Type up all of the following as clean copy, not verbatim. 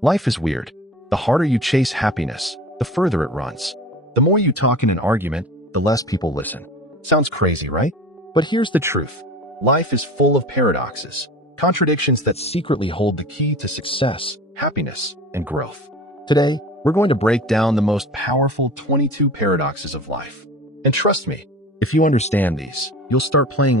Life is weird. The harder you chase happiness, the further it runs. The more you talk in an argument, the less people listen. Sounds crazy, right? But here's the truth. Life is full of paradoxes, contradictions that secretly hold the key to success, happiness, and growth. Today, we're going to break down the most powerful 22 paradoxes of life. And trust me, if you understand these, you'll start playing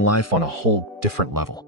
life on a whole different level.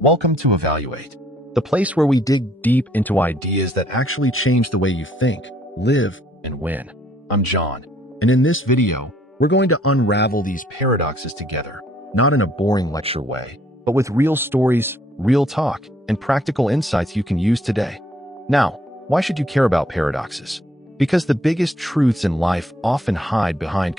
Welcome to Evaluate, the place where we dig deep into ideas that actually change the way you think, live, and win. I'm John, and in this video, we're going to unravel these paradoxes together, not in a boring lecture way, but with real stories, real talk, and practical insights you can use today. Now, why should you care about paradoxes? Because the biggest truths in life often hide behind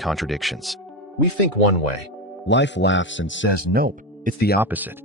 contradictions. We think one way, life laughs and says nope, it's the opposite.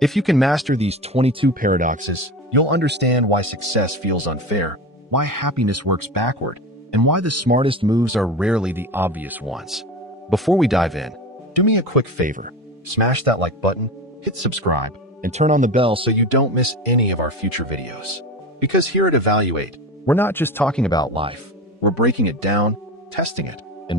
If you can master these 22 paradoxes, you'll understand why success feels unfair, why happiness works backward, and why the smartest moves are rarely the obvious ones. Before we dive in, do me a quick favor. Smash that like button, hit subscribe, and turn on the bell so you don't miss any of our future videos. Because here at Evaluate, we're not just talking about life, we're breaking it down, testing it, and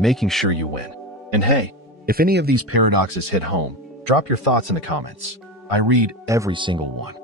making sure you win. And hey, if any of these paradoxes hit home, drop your thoughts in the comments. I read every single one.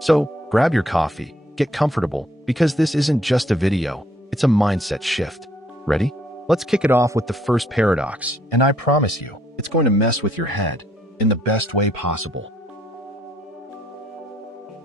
So grab your coffee, get comfortable, because this isn't just a video, it's a mindset shift. Ready? Let's kick it off with the first paradox, and I promise you, it's going to mess with your head in the best way possible.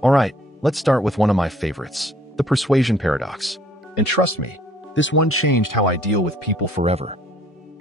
All right, let's start with one of my favorites, the persuasion paradox. And trust me, this one changed how I deal with people forever.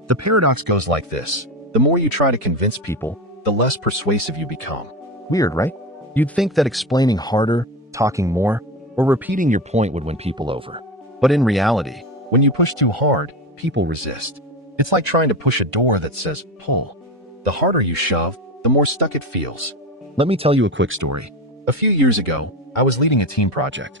The paradox goes like this. The more you try to convince people, the less persuasive you become. Weird, right? You'd think that explaining harder, talking more, or repeating your point would win people over. But in reality, when you push too hard, people resist. It's like trying to push a door that says pull. The harder you shove, the more stuck it feels. Let me tell you a quick story. A few years ago, I was leading a team project.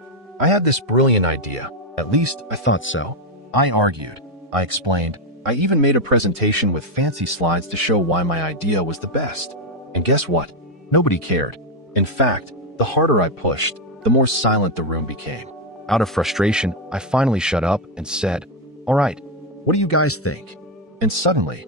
I had this brilliant idea. At least, I thought so. I argued. I explained. I even made a presentation with fancy slides to show why my idea was the best. And guess what? Nobody cared. In fact, the harder I pushed, the more silent the room became. Out of frustration, I finally shut up and said, "All right, what do you guys think?" And suddenly,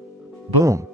boom,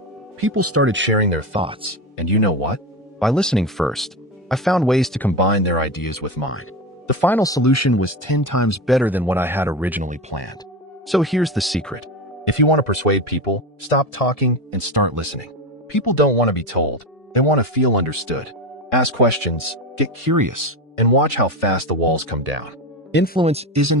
people started sharing their thoughts. And you know what? By listening first, I found ways to combine their ideas with mine. The final solution was 10 times better than what I had originally planned. So here's the secret. If you want to persuade people, stop talking and start listening. People don't want to be told. They want to feel understood. Ask questions, get curious, and watch how fast the walls come down. Influence isn't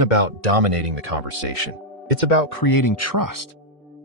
about dominating the conversation. It's about creating trust.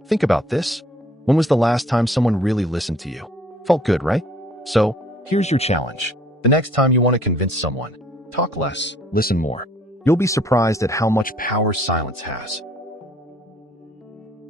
Think about this. When was the last time someone really listened to you? Felt good, right? So, here's your challenge. The next time you want to convince someone, talk less, listen more. You'll be surprised at how much power silence has.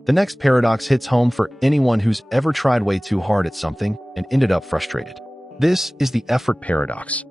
The next paradox hits home for anyone who's ever tried way too hard at something and ended up frustrated. This is the effort paradox.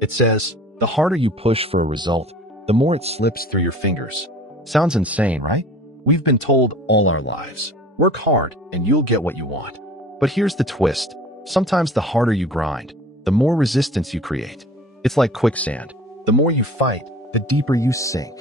It says, the harder you push for a result, the more it slips through your fingers. Sounds insane, right? We've been told all our lives, work hard and you'll get what you want. But here's the twist. Sometimes the harder you grind, the more resistance you create. It's like quicksand. The more you fight, the deeper you sink.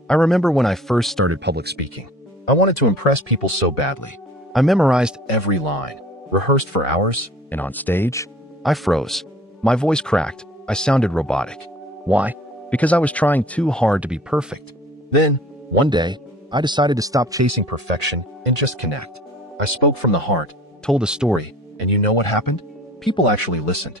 I remember when I first started public speaking. I wanted to impress people so badly. I memorized every line, rehearsed for hours, and on stage, I froze. My voice cracked. I sounded robotic. Why? Because I was trying too hard to be perfect. Then, one day, I decided to stop chasing perfection and just connect. I spoke from the heart, told a story, and you know what happened? People actually listened.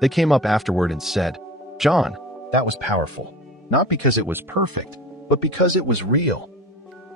They came up afterward and said, "John, that was powerful." Not because it was perfect, but because it was real.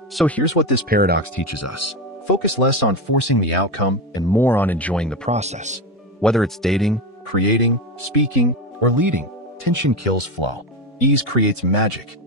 So here's what this paradox teaches us. Focus less on forcing the outcome and more on enjoying the process. Whether it's dating, creating, speaking, or leading, tension kills flow. Ease creates magic.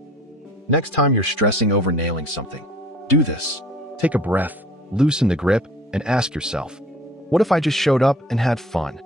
Next time you're stressing over nailing something, do this. Take a breath, loosen the grip, and ask yourself, what if I just showed up and had fun?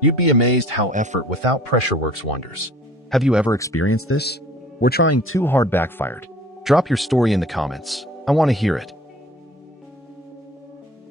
You'd be amazed how effort without pressure works wonders. Have you ever experienced this? We're trying too hard backfired. Drop your story in the comments. I want to hear it.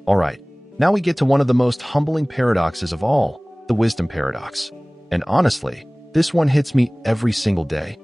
All right, now we get to one of the most humbling paradoxes of all, the wisdom paradox. And honestly, this one hits me every single day.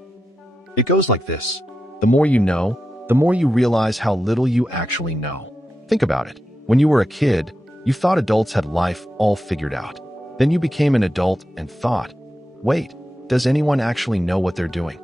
It goes like this. The more you know, the more you realize how little you actually know. Think about it. When you were a kid, you thought adults had life all figured out. Then you became an adult and thought, wait, does anyone actually know what they're doing?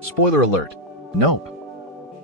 Spoiler alert, nope.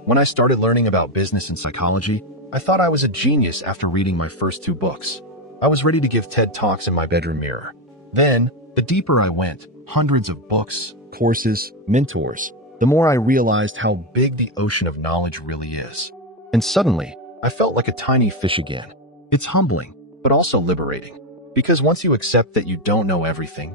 When I started learning about business and psychology, I thought I was a genius after reading my first 2 books. I was ready to give TED Talks in my bedroom mirror. Then, the deeper I went, hundreds of books, courses, mentors, the more I realized how big the ocean of knowledge really is. And suddenly, I felt like a tiny fish again. It's humbling, but also liberating. Because once you accept that you don't know everything,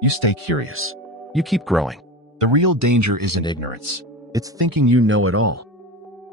you stay curious. You keep growing. The real danger isn't ignorance. It's thinking you know it all.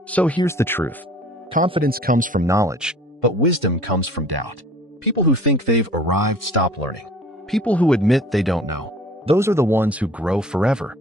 So here's the truth. Confidence comes from knowledge, but wisdom comes from doubt. People who think they've arrived stop learning. People who admit they don't know, those are the ones who grow forever.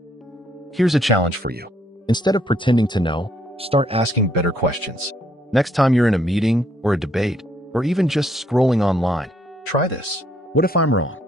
Here's a challenge for you. Instead of pretending to know, start asking better questions. Next time you're in a meeting or a debate, or even just scrolling online, try this. What if I'm wrong?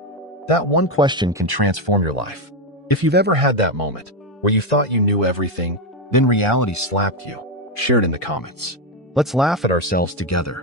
That one question can transform your life. If you've ever had that moment where you thought you knew everything, then reality slapped you, share it in the comments. Let's laugh at ourselves together.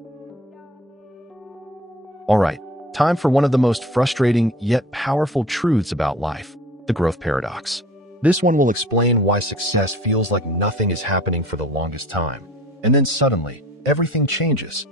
All right, time for one of the most frustrating yet powerful truths about life, the growth paradox. This one will explain why success feels like nothing is happening for the longest time, and then suddenly, everything changes.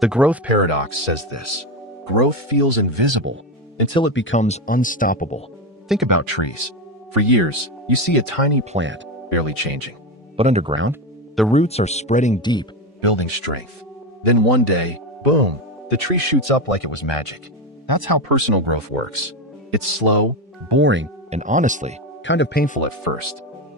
The growth paradox says this: growth feels invisible until it becomes unstoppable. Think about trees. For years, you see a tiny plant barely changing. But underground, the roots are spreading deep, building strength. Then one day, boom, the tree shoots up like it was magic. That's how personal growth works. It's slow, boring, and honestly, kind of painful at first.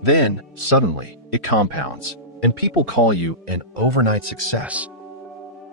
Then, suddenly, it compounds, and people call you an overnight success.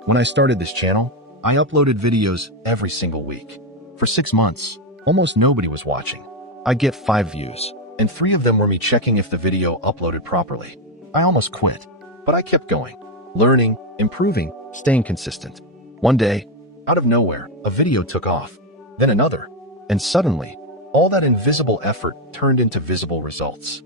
When I started this channel, I uploaded videos every single week. For 6 months, almost nobody was watching. I get 5 views, and 3 of them were me checking if the video uploaded properly. I almost quit, but I kept going, learning, improving, staying consistent. One day, out of nowhere, a video took off, then another, and suddenly, all that invisible effort turned into visible results.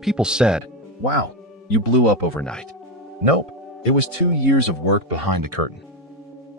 People said, "Wow, you blew up overnight." Nope, it was 2 years of work behind the curtain.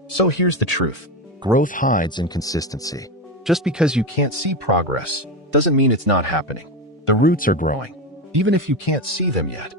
So here's the truth. Growth hides in consistency. Just because you can't see progress doesn't mean it's not happening. The roots are growing, even if you can't see them yet.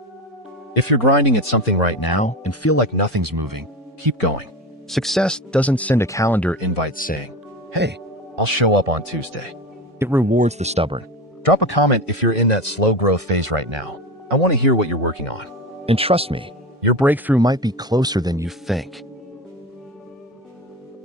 If you're grinding at something right now and feel like nothing's moving, keep going. Success doesn't send a calendar invite saying, "Hey, I'll show up on Tuesday." It rewards the stubborn. Drop a comment if you're in that slow growth phase right now. I want to hear what you're working on. And trust me, your breakthrough might be closer than you think.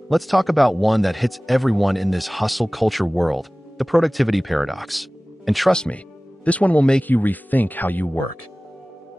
Let's talk about one that hits everyone in this hustle culture world, the productivity paradox. And trust me, this one will make you rethink how you work.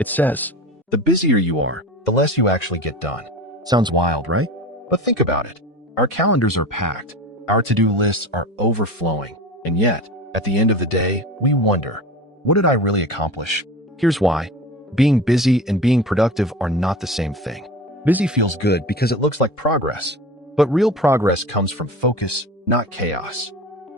It says, the busier you are, the less you actually get done. Sounds wild, right? But think about it. Our calendars are packed. Our to-do lists are overflowing. And yet, at the end of the day, we wonder, what did I really accomplish? Here's why. Being busy and being productive are not the same thing. Busy feels good because it looks like progress. But real progress comes from focus, not chaos.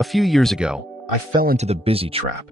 A few years ago, I fell into the busy trap.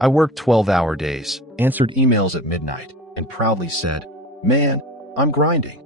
I worked 12-hour days, answered emails at midnight, and proudly said, "Man, I'm grinding."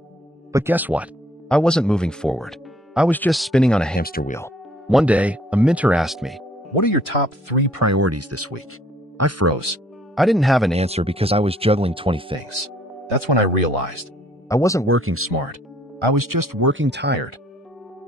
But guess what? I wasn't moving forward. I was just spinning on a hamster wheel. One day, a mentor asked me, "What are your top 3 priorities this week?" I froze. I didn't have an answer because I was juggling 20 things. That's when I realized I wasn't working smart. I was just working tired.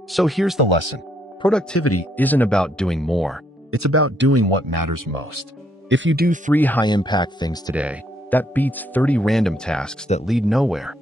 So here's the lesson. Productivity isn't about doing more. It's about doing what matters most. If you do 3 high-impact things today, that beats 30 random tasks that lead nowhere.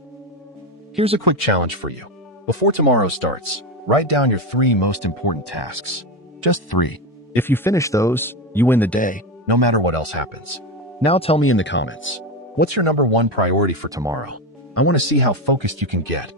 Here's a quick challenge for you. Before tomorrow starts, write down your 3 most important tasks. Just 3. If you finish those, you win the day, no matter what else happens. Now tell me in the comments, what's your number 1 priority for tomorrow? I want to see how focused you can get.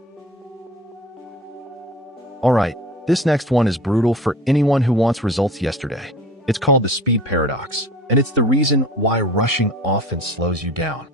All right, this next one is brutal for anyone who wants results yesterday. It's called the speed paradox, and it's the reason why rushing often slows you down.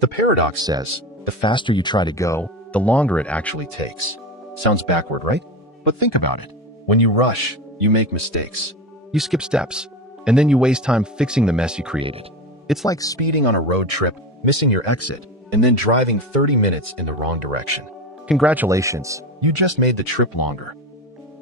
The paradox says, the faster you try to go, the longer it actually takes. Sounds backward, right? But think about it. When you rush, you make mistakes. You skip steps, and then you waste time fixing the mess you created. It's like speeding on a road trip, missing your exit, and then driving 30 minutes in the wrong direction. Congratulations, you just made the trip longer.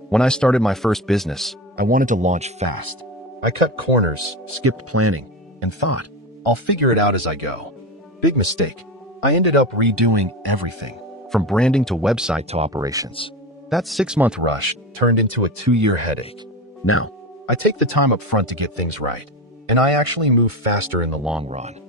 When I started my first business, I wanted to launch fast. I cut corners, skipped planning, and thought, I'll figure it out as I go. Big mistake. I ended up redoing everything, from branding to website to operations. That 6-month rush turned into a 2-year headache. Now, I take the time up front to get things right, and I actually move faster in the long run.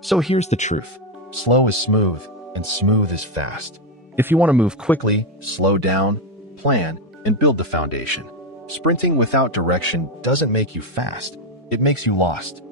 So here's the truth. Slow is smooth, and smooth is fast. If you want to move quickly, slow down, plan, and build the foundation. Sprinting without direction doesn't make you fast. It makes you lost.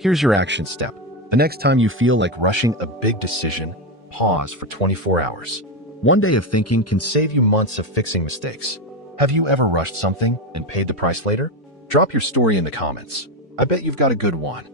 Here's your action step. The next time you feel like rushing a big decision, pause for 24 hours. One day of thinking can save you months of fixing mistakes. Have you ever rushed something and paid the price later? Drop your story in the comments. I bet you've got a good one.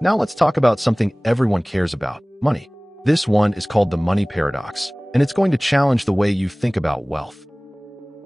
Now let's talk about something everyone cares about, money. This one is called the money paradox, and it's going to challenge the way you think about wealth.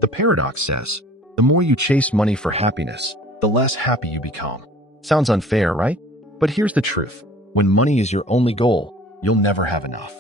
The paradox says, the more you chase money for happiness, the less happy you become. Sounds unfair, right? But here's the truth. When money is your only goal, you'll never have enough.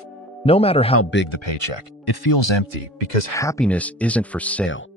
No matter how big the paycheck, it feels empty because happiness isn't for sale.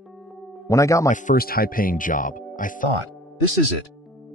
When I got my first high-paying job, I thought, this is it.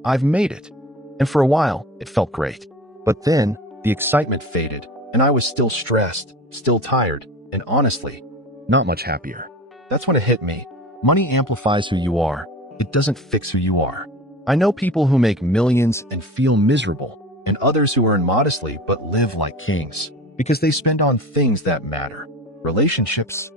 I've made it. And for a while, it felt great. But then, the excitement faded, and I was still stressed, still tired, and honestly, not much happier. That's when it hit me. Money amplifies who you are. It doesn't fix who you are. I know people who make millions and feel miserable, and others who earn modestly but live like kings, because they spend on things that matter. Relationships,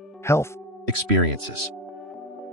health, experiences.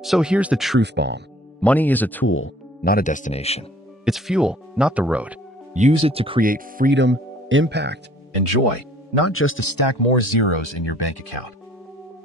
So here's the truth bomb. Money is a tool, not a destination. It's fuel, not the road. Use it to create freedom, impact, and joy, not just to stack more zeros in your bank account.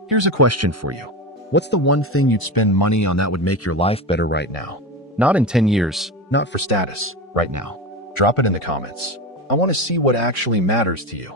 Here's a question for you. What's the one thing you'd spend money on that would make your life better right now? Not in 10 years, not for status, right now. Drop it in the comments. I want to see what actually matters to you.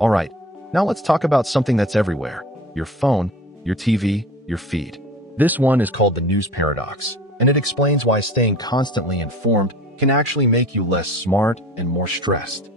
All right, now let's talk about something that's everywhere. Your phone, your TV, your feed. This one is called the news paradox, and it explains why staying constantly informed can actually make you less smart and more stressed.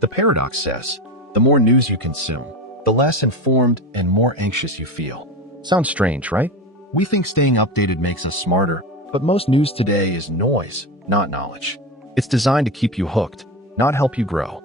The paradox says, the more news you consume, the less informed and more anxious you feel. Sounds strange, right? We think staying updated makes us smarter, but most news today is noise, not knowledge. It's designed to keep you hooked, not help you grow.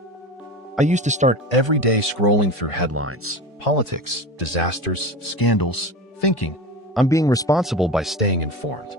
I used to start every day scrolling through headlines, politics, disasters, scandals, thinking, I'm being responsible by staying informed.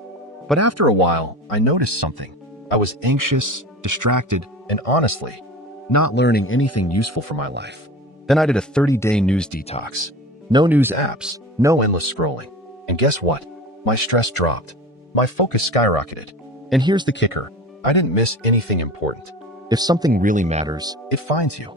But after a while, I noticed something. I was anxious, distracted, and honestly, not learning anything useful for my life. Then I did a 30-day news detox. No news apps, no endless scrolling. And guess what? My stress dropped. My focus skyrocketed. And here's the kicker. I didn't miss anything important. If something really matters, it finds you.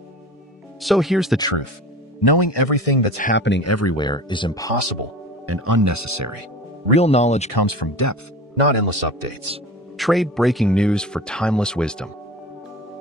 So here's the truth. Knowing everything that's happening everywhere is impossible and unnecessary. Real knowledge comes from depth, not endless updates. Trade breaking news for timeless wisdom.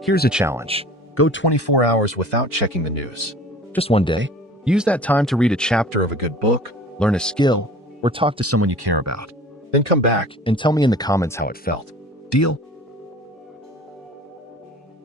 Here's a challenge. Go 24 hours without checking the news. Just one day. Use that time to read a chapter of a good book, learn a skill, or talk to someone you care about. Then come back and tell me in the comments how it felt. Deal?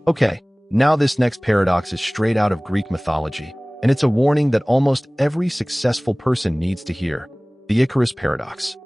Okay, now this next paradox is straight out of Greek mythology, and it's a warning that almost every successful person needs to hear. The Icarus paradox.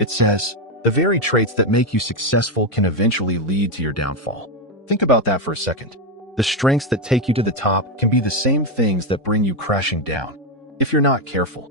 It says, the very traits that make you successful can eventually lead to your downfall. Think about that for a second. The strengths that take you to the top can be the same things that bring you crashing down, if you're not careful.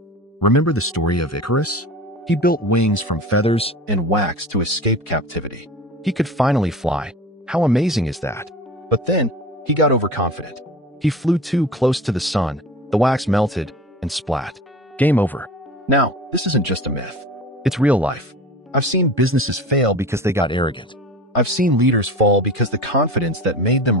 Remember the story of Icarus? He built wings from feathers and wax to escape captivity. He could finally fly. How amazing is that? But then, he got overconfident. He flew too close to the sun, the wax melted, and splat. Game over. Now, this isn't just a myth. It's real life. I've seen businesses fail because they got arrogant. I've seen leaders fall because the confidence that made them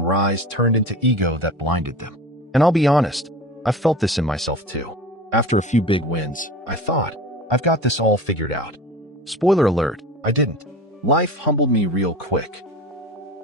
rise turned into ego that blinded them. And I'll be honest, I've felt this in myself too. After a few big wins, I thought, I've got this all figured out. Spoiler alert, I didn't. Life humbled me real quick.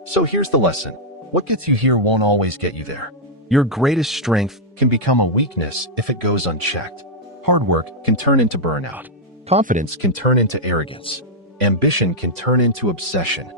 So here's the lesson. What gets you here won't always get you there. Your greatest strength can become a weakness if it goes unchecked. Hard work can turn into burnout. Confidence can turn into arrogance. ambition can turn into obsession.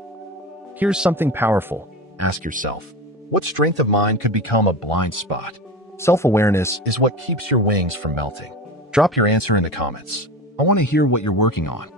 Here's something powerful. Ask yourself, what strength of mine could become a blind spot? Self-awareness is what keeps your wings from melting. Drop your answer in the comments. I want to hear what you're working on.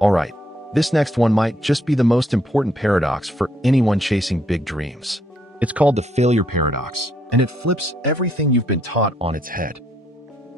All right, this next one might just be the most important paradox for anyone chasing big dreams. It's called the failure paradox, and it flips everything you've been taught on its head.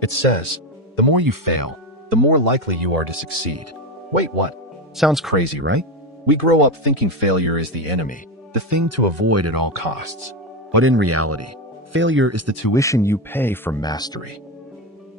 It says, the more you fail, the more likely you are to succeed. Wait, what? Sounds crazy, right? We grow up thinking failure is the enemy, the thing to avoid at all costs. But in reality, failure is the tuition you pay for mastery.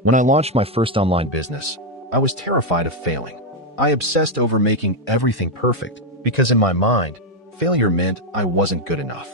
When I launched my first online business, I was terrified of failing. I obsessed over making everything perfect because in my mind, failure meant I wasn't good enough.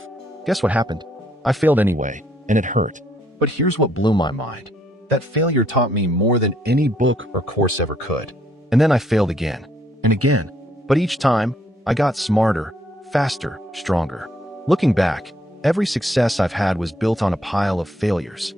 Guess what happened? I failed anyway, and it hurt. But here's what blew my mind. That failure taught me more than any book or course ever could. And then I failed again and again. But each time, I got smarter, faster, stronger. Looking back, every success I've had was built on a pile of failures.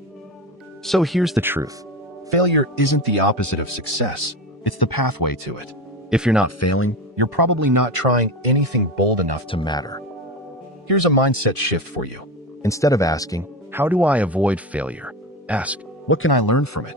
So here's the truth. Failure isn't the opposite of success. It's the pathway to it. If you're not failing, you're probably not trying anything bold enough to matter. Here's a mindset shift for you. Instead of asking, how do I avoid failure? Ask, what can I learn from it?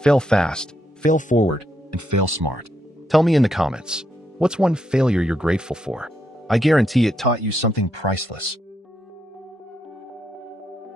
Fail fast, fail forward, and fail smart. Tell me in the comments, what's one failure you're grateful for? I guarantee it taught you something priceless.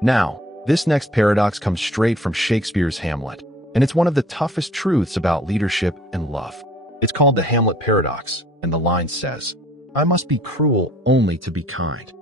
Now, this next paradox comes straight from Shakespeare's Hamlet, and it's one of the toughest truths about leadership and love. It's called the Hamlet paradox, and the line says, I must be cruel only to be kind.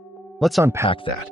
Let's unpack that.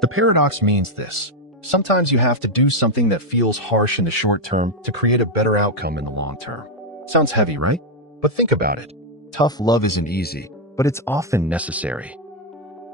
The paradox means this. Sometimes you have to do something that feels harsh in the short term to create a better outcome in the long term. Sounds heavy, right? But think about it. Tough love isn't easy, but it's often necessary.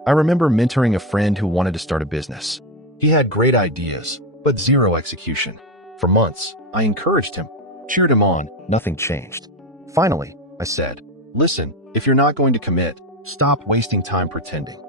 I remember mentoring a friend who wanted to start a business. He had great ideas, but zero execution. For months, I encouraged him, cheered him on, nothing changed. Finally, I said, listen, if you're not going to commit, stop wasting time pretending.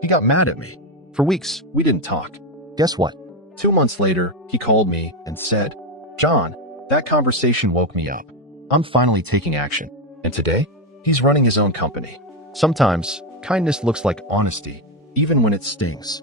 He got mad at me. For weeks, we didn't talk. Guess what? 2 months later, he called me and said, John, that conversation woke me up. I'm finally taking action. And today, he's running his own company. Sometimes, kindness looks like honesty, even when it stings.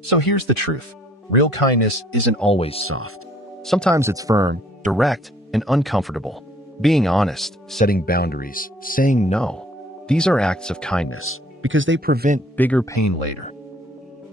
So here's the truth. Real kindness isn't always soft. Sometimes it's firm, direct, and uncomfortable. Being honest, setting boundaries, saying no. These are acts of kindness because they prevent bigger pain later.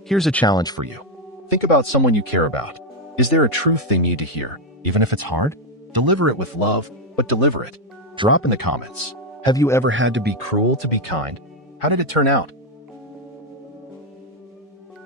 Here's a challenge for you. Think about someone you care about. Is there a truth they need to hear, even if it's hard? Deliver it with love, but deliver it. Drop in the comments. Have you ever had to be cruel to be kind? How did it turn out?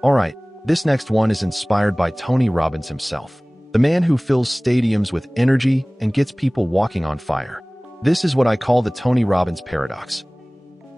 All right, this next one is inspired by Tony Robbins himself, the man who fills stadiums with energy and gets people walking on fire. This is what I call the Tony Robbins paradox.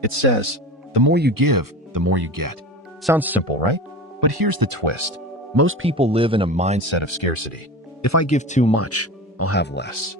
It says, the more you give, the more you get. Sounds simple, right? But here's the twist. Most people live in a mindset of scarcity. If I give too much, I'll have less.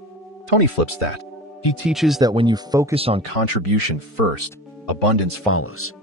Tony flips that. He teaches that when you focus on contribution first, abundance follows.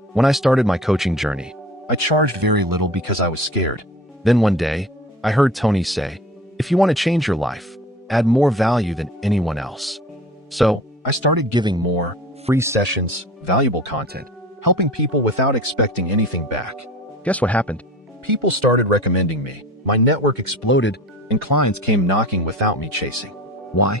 When I started my coaching journey, I charged very little because I was scared. Then one day, I heard Tony say, if you want to change your life, add more value than anyone else. So I started giving more, free sessions, valuable content, helping people without expecting anything back. Guess what happened? People started recommending me. My network exploded, and clients came knocking without me chasing. Why?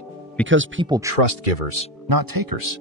Because people trust givers, not takers.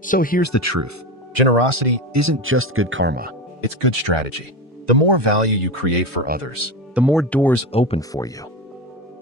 So here's the truth. Generosity isn't just good karma, it's good strategy. The more value you create for others, the more doors open for you.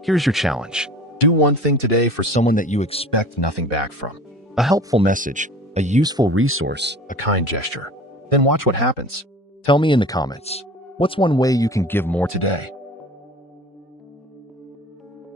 Here's your challenge. Do one thing today for someone that you expect nothing back from. A helpful message, a useful resource, a kind gesture. Then watch what happens. Tell me in the comments, what's one way you can give more today?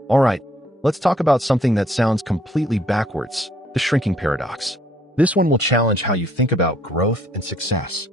All right, let's talk about something that sounds completely backwards, the shrinking paradox. This one will challenge how you think about growth and success.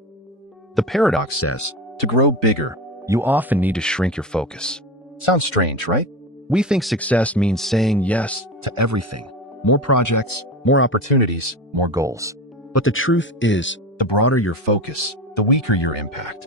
The paradox says, to grow bigger, you often need to shrink your focus. Sounds strange, right? We think success means saying yes to everything. More projects, more opportunities, more goals. But the truth is, the broader your focus, the weaker your impact.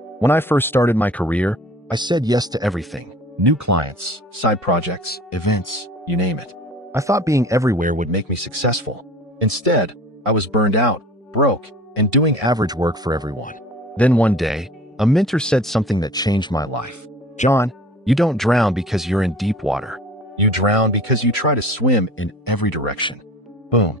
When I first started my career, I said yes to everything. New clients, side projects, events, you name it. I thought being everywhere would make me successful. Instead, I was burned out, broke, and doing average work for everyone. Then one day, a mentor said something that changed my life. John, you don't drown because you're in deep water. You drown because you try to swim in every direction. Boom.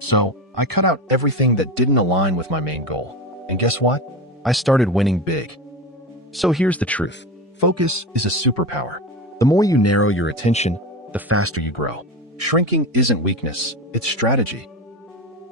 So, I cut out everything that didn't align with my main goal. And guess what? I started winning big. So here's the truth. Focus is a superpower. The more you narrow your attention, the faster you grow. Shrinking isn't weakness, it's strategy.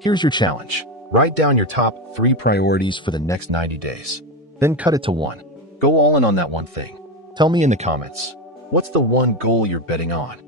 Here's your challenge. Write down your top 3 priorities for the next 90 days. Then cut it to 1. Go all in on that one thing. Tell me in the comments, what's the one goal you're betting on?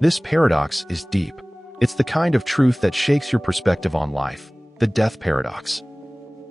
This paradox is deep. It's the kind of truth that shakes your perspective on life, the death paradox.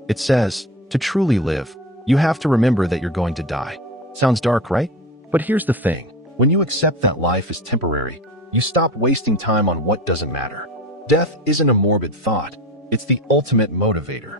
It says, to truly live, you have to remember that you're going to die. Sounds dark, right? But here's the thing. When you accept that life is temporary, you stop wasting time on what doesn't matter. Death isn't a morbid thought. It's the ultimate motivator.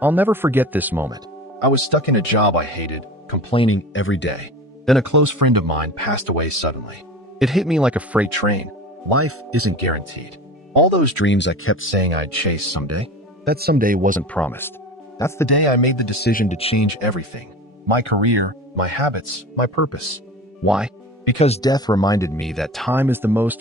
I'll never forget this moment. I was stuck in a job I hated, complaining every day. Then a close friend of mine passed away suddenly. It hit me like a freight train. Life isn't guaranteed. All those dreams I kept saying I'd chase someday, that someday wasn't promised. That's the day I made the decision to change everything. My career, my habits, my purpose. Why? Because death reminded me that time is the most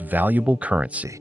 valuable currency.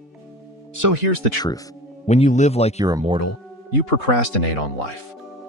So here's the truth. When you live like you're immortal, you procrastinate on life.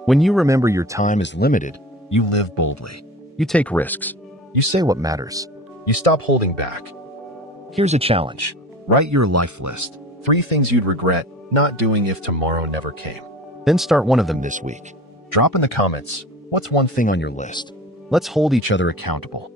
When you remember your time is limited, you live boldly. You take risks. You say what matters. You stop holding back. Here's a challenge. Write your life list. 3 things you'd regret not doing if tomorrow never came. Then start one of them this week. Drop in the comments, what's one thing on your list? Let's hold each other accountable.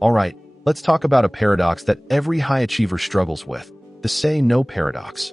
All right, let's talk about a paradox that every high achiever struggles with, the say no paradox.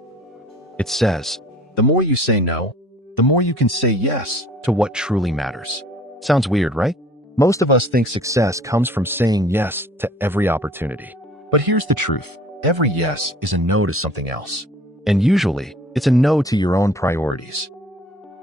It says, the more you say no, the more you can say yes to what truly matters. Sounds weird, right? Most of us think success comes from saying yes to every opportunity. But here's the truth. Every yes is a no to something else. And usually, it's a no to your own priorities.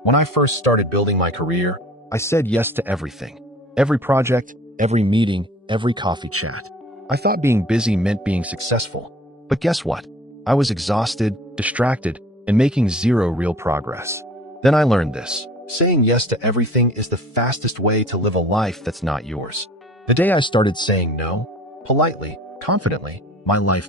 When I first started building my career, I said yes to everything. Every project, every meeting, every coffee chat. I thought being busy meant being successful. But guess what? I was exhausted, distracted, and making 0 real progress. Then I learned this. Saying yes to everything is the fastest way to live a life that's not yours. The day I started saying no, politely, confidently, my life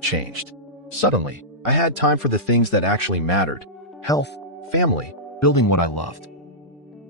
changed. Suddenly, I had time for the things that actually mattered. Health, family, building what I loved.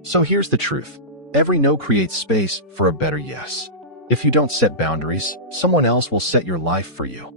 So here's the truth. Every no creates space for a better yes. If you don't set boundaries, someone else will set your life for you.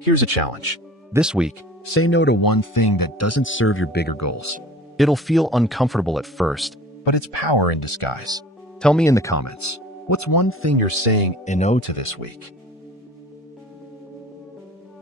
Here's a challenge. This week, say no to one thing that doesn't serve your bigger goals. It'll feel uncomfortable at first, but it's power in disguise. Tell me in the comments, what's one thing you're saying no to this week?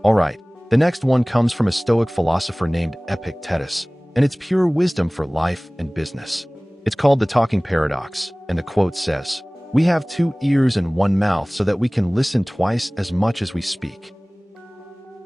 All right, the next one comes from a Stoic philosopher named Epictetus, and it's pure wisdom for life and business. It's called the talking paradox, and the quote says, "We have 2 ears and 1 mouth so that we can listen twice as much as we speak."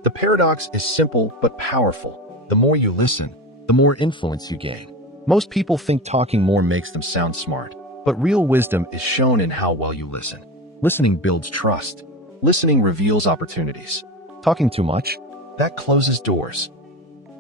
The paradox is simple but powerful. The more you listen, the more influence you gain. Most people think talking more makes them sound smart, but real wisdom is shown in how well you listen. Listening builds trust. Listening reveals opportunities. Talking too much? That closes doors.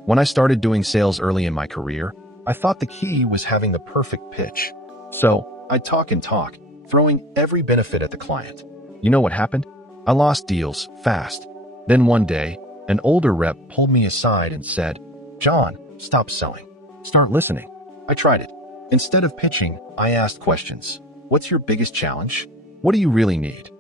When I started doing sales early in my career, I thought the key was having the perfect pitch. So, I'd talk and talk, throwing every benefit at the client. You know what happened? I lost deals fast. Then one day, an older rep pulled me aside and said, "John, stop selling. Start listening." I tried it. Instead of pitching, I asked questions. What's your biggest challenge? What do you really need?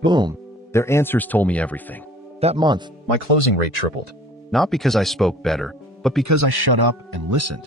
Boom. Their answers told me everything. That month, my closing rate tripled. Not because I spoke better, but because I shut up and listened.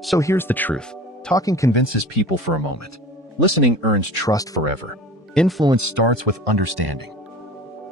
So here's the truth. Talking convinces people for a moment. Listening earns trust forever. Influence starts with understanding.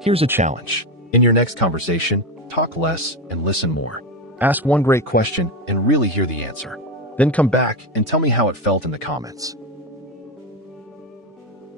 Here's a challenge. In your next conversation, talk less and listen more. Ask one great question and really hear the answer. Then come back and tell me how it felt in the comments.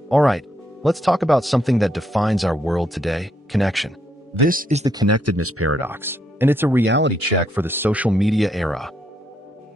All right, let's talk about something that defines our world today, connection. This is the connectedness paradox, and it's a reality check for the social media era.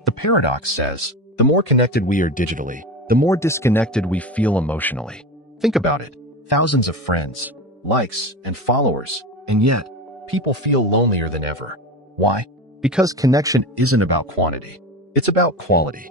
The paradox says, the more connected we are digitally, the more disconnected we feel emotionally. Think about it. thousands of friends, likes, and followers, and yet, people feel lonelier than ever. Why? Because connection isn't about quantity. It's about quality.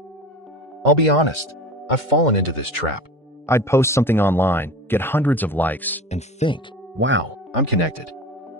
I'll be honest, I've fallen into this trap. I'd post something online, get hundreds of likes, and think, wow, I'm connected.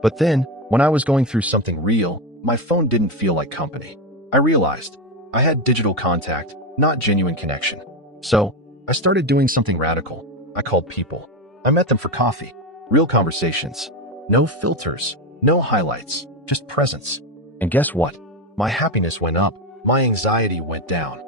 But then, when I was going through something real, my phone didn't feel like company. I realized I had digital contact, not genuine connection. So, I started doing something radical. I called people. I met them for coffee. Real conversations. No filters, no highlights, just presence. And guess what? My happiness went up. My anxiety went down.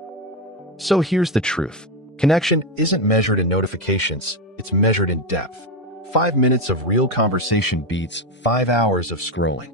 So here's the truth. Connection isn't measured in notifications, it's measured in depth. 5 minutes of real conversation beats 5 hours of scrolling.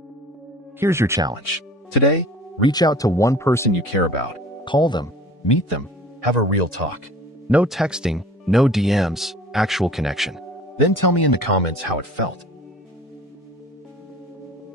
Here's your challenge. Today, reach out to one person you care about. Call them, meet them, have a real talk. No texting, no DMs, actual connection. Then tell me in the comments how it felt.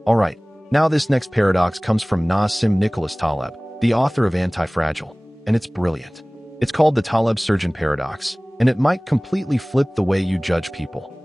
Alright, now this next paradox comes from Nassim Nicholas Taleb, the author of Anti-Fragile, and it's brilliant. It's called the Taleb Surgeon Paradox, and it might completely flip the way you judge people.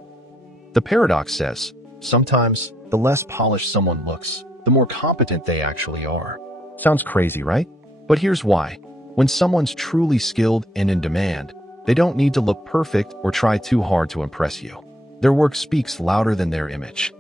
The paradox says, sometimes, the less polished someone looks, the more competent they actually are. Sounds crazy, right? But here's why. When someone's truly skilled and in demand, they don't need to look perfect or try too hard to impress you. Their work speaks louder than their image.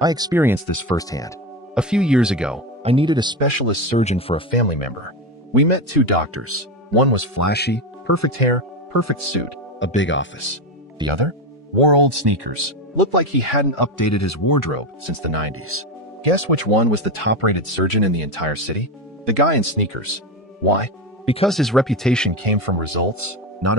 I experienced this firsthand. A few years ago, I needed a specialist surgeon for a family member. We met 2 doctors. One was flashy, perfect hair, perfect suit, a big office. The other? Wore old sneakers. Looked like he hadn't updated his wardrobe since the 90s. Guess which one was the top-rated surgeon in the entire city? The guy in sneakers. Why? Because his reputation came from results, not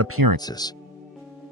appearances.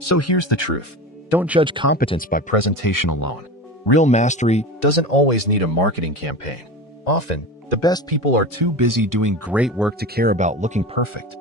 So here's the truth. Don't judge competence by presentation alone. Real mastery doesn't always need a marketing campaign. Often, the best people are too busy doing great work to care about looking perfect.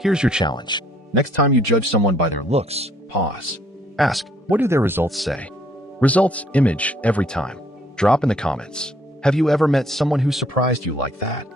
Here's your challenge. Next time you judge someone by their looks, pause. Ask, what do their results say? Results, image, every time. Drop in the comments. Have you ever met someone who surprised you like that?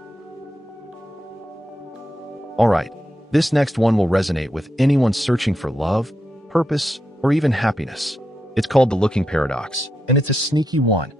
Alright, this next one will resonate with anyone searching for love, purpose, or even happiness. It's called the looking paradox, and it's a sneaky one.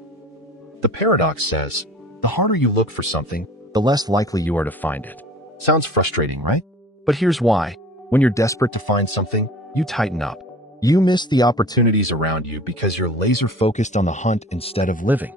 The paradox says, the harder you look for something, the less likely you are to find it. Sounds frustrating, right? But here's why. When you're desperate to find something, you tighten up. You miss the opportunities around you because you're laser-focused on the hunt instead of living.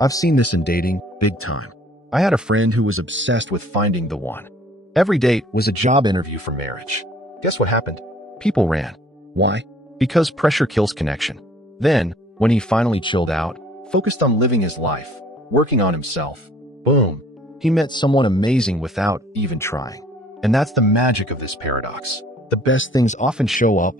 I've seen this in dating, big time. I had a friend who was obsessed with finding the one. Every date was a job interview for marriage. Guess what happened? People ran. Why? Because pressure kills connection. Then, when he finally chilled out, focused on living his life, working on himself, boom, he met someone amazing without even trying. And that's the magic of this paradox. The best things often show up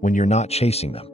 when you're not chasing them.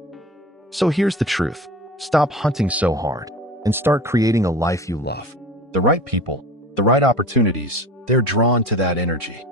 So here's the truth. Stop hunting so hard and start creating a life you love. The right people, the right opportunities, they're drawn to that energy.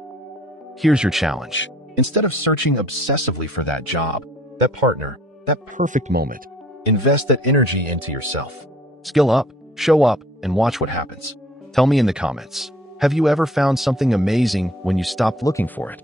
Here's your challenge. Instead of searching obsessively for that job, that partner, that perfect moment, invest that energy into yourself. Skill up, show up, and watch what happens. Tell me in the comments. Have you ever found something amazing when you stopped looking for it?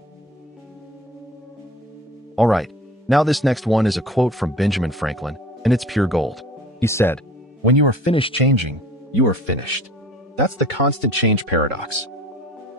Alright, now this next one is a quote from Benjamin Franklin, and it's pure gold. He said, "When you are finished changing, you are finished." That's the constant change paradox.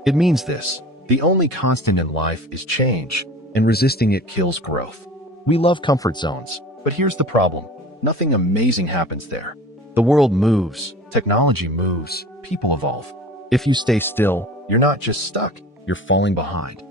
It means this: the only constant in life is change, and resisting it kills growth. We love comfort zones, but here's the problem. Nothing amazing happens there. The world moves, technology moves, people evolve. If you stay still, you're not just stuck, you're falling behind.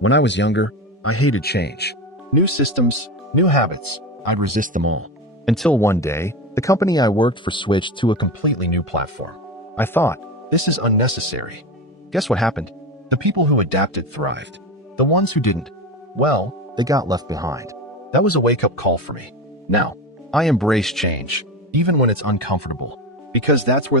When I was younger, I hated change. New systems, new habits, I'd resist them all. Until one day, the company I worked for switched to a completely new platform. I thought, this is unnecessary. Guess what happened? The people who adapted thrived. The ones who didn't, well, they got left behind. That was a wake-up call for me. Now, I embrace change, even when it's uncomfortable, because that's where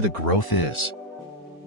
the growth is.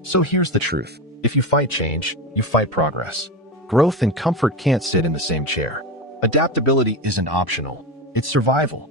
So here's the truth. If you fight change, you fight progress. Growth and comfort can't sit in the same chair. Adaptability isn't optional, it's survival.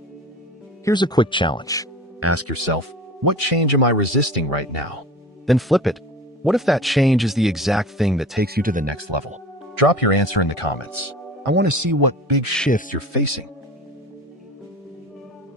Here's a quick challenge. Ask yourself, what change am I resisting right now? Then flip it. What if that change is the exact thing that takes you to the next level? Drop your answer in the comments. I want to see what big shifts you're facing.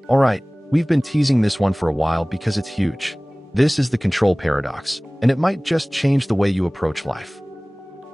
Alright, we've been teasing this one for a while because it's huge. This is the control paradox, and it might just change the way you approach life.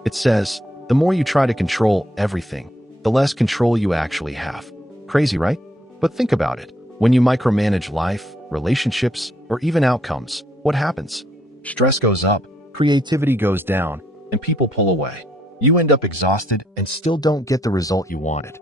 It says, the more you try to control everything, the less control you actually have. Crazy, right? But think about it. When you micromanage life, relationships, or even outcomes, what happens? Stress goes up, creativity goes down, and people pull away. You end up exhausted and still don't get the result you wanted.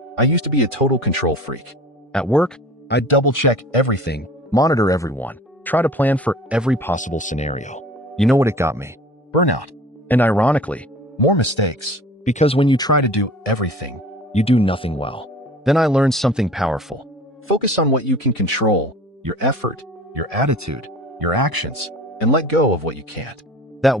I used to be a total control freak. At work, I'd double-check everything, monitor everyone, try to plan for every possible scenario. You know what it got me? Burnout. And ironically, more mistakes. Because when you try to do everything, you do nothing well. Then I learned something powerful. Focus on what you can control, your effort, your attitude, your actions, and let go of what you can't. That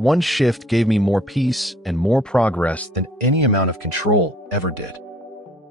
one shift gave me more peace and more progress than any amount of control ever did.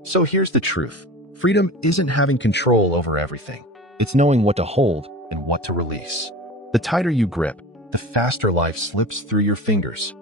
So here's the truth. Freedom isn't having control over everything. It's knowing what to hold and what to release. The tighter you grip, the faster life slips through your fingers.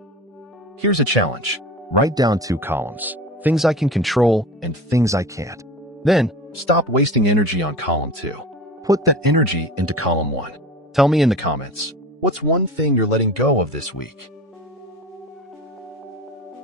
Here's a challenge. Write down 2 columns. Things I can control and things I can't. Then, stop wasting energy on column 2. Put that energy into column 1. Tell me in the comments, what's one thing you're letting go of this week?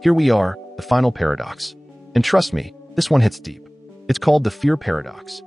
Here we are, the final paradox. And trust me, this one hits deep. It's called the fear paradox.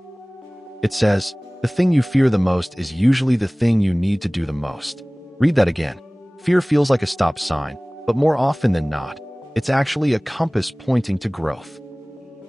It says, the thing you fear the most is usually the thing you need to do the most. Read that again. Fear feels like a stop sign, but more often than not, it's actually a compass pointing to growth.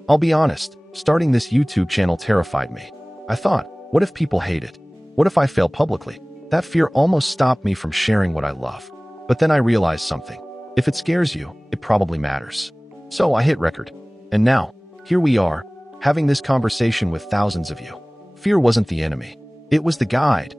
I'll be honest, starting this YouTube channel terrified me. I thought, what if people hate it? What if I fail publicly? That fear almost stopped me from sharing what I love. But then I realized something. If it scares you, it probably matters. So I hit record. And now, here we are, having this conversation with thousands of you. Fear wasn't the enemy. It was the guide.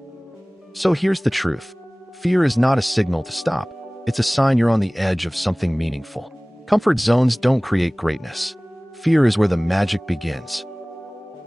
So here's the truth. Fear is not a signal to stop. It's a sign you're on the edge of something meaningful. Comfort zones don't create greatness. Fear is where the magic begins.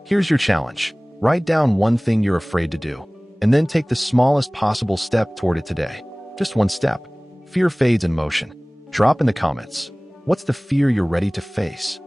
Here's your challenge. Write down one thing you're afraid to do, and then take the smallest possible step toward it today. Just one step. Fear fades in motion. Drop in the comments. What's the fear you're ready to face?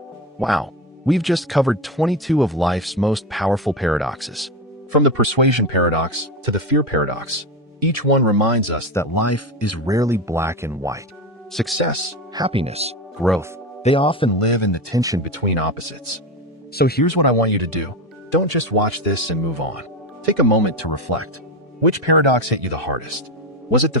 Wow, we've just covered 22 of life's most powerful paradoxes. From the persuasion paradox to the fear paradox, each one reminds us that life is rarely black and white. Success, happiness, growth, they often live in the tension between opposites. So here's what I want you to do. Don't just watch this and move on. Take a moment to reflect. Which paradox hit you the hardest? Was it the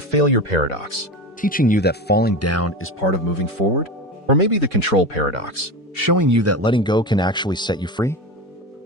failure paradox, teaching you that falling down is part of moving forward? Or maybe the control paradox, showing you that letting go can actually set you free?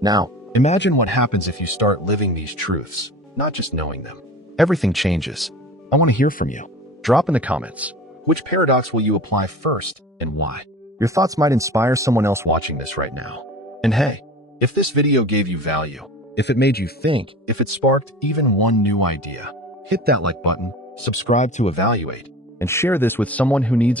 Now, imagine what happens if you start living these truths, not just knowing them. Everything changes. I want to hear from you. Drop in the comments. Which paradox will you apply first and why? Your thoughts might inspire someone else watching this right now. And hey, if this video gave you value, if it made you think, if it sparked even one new idea, hit that like button, subscribe to evaluate, and share this with someone who needs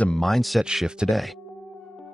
a mindset shift today.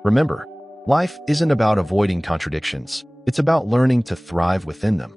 Remember, life isn't about avoiding contradictions. It's about learning to thrive within them.